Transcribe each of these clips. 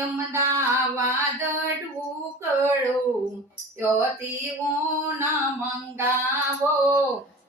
અમદાવાદ ઢુકડું ત્યોથી ઊન મંગાવો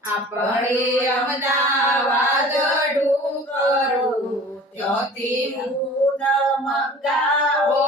આપણે અમદાવાદ ઢુકડું ત્યોથી ઊન મંગાવો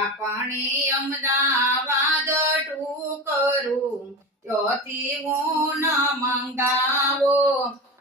આપણે અમદાવાદ ઢુકડું ત્યોથી ઊન મંગાવો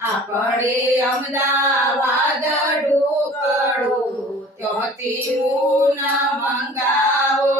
આપણે અમદાવાદ ઢુકડું ત્યોથી ઊન મંગાવો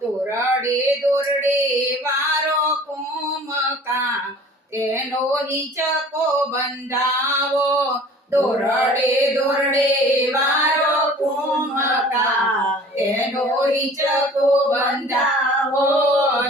દોરડે દોરડે વારો કુમકા તેનો હિંચકો બંધાવો દોરડે દોરડે વારો કુમકા તેનો હિંચકો બંધાવો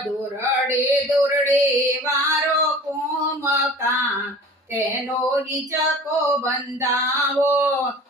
દોરડે દોરડે વારો કુમકા તેનો હિંચકો બંધાવો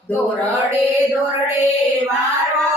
દોરડે દોરડે વારો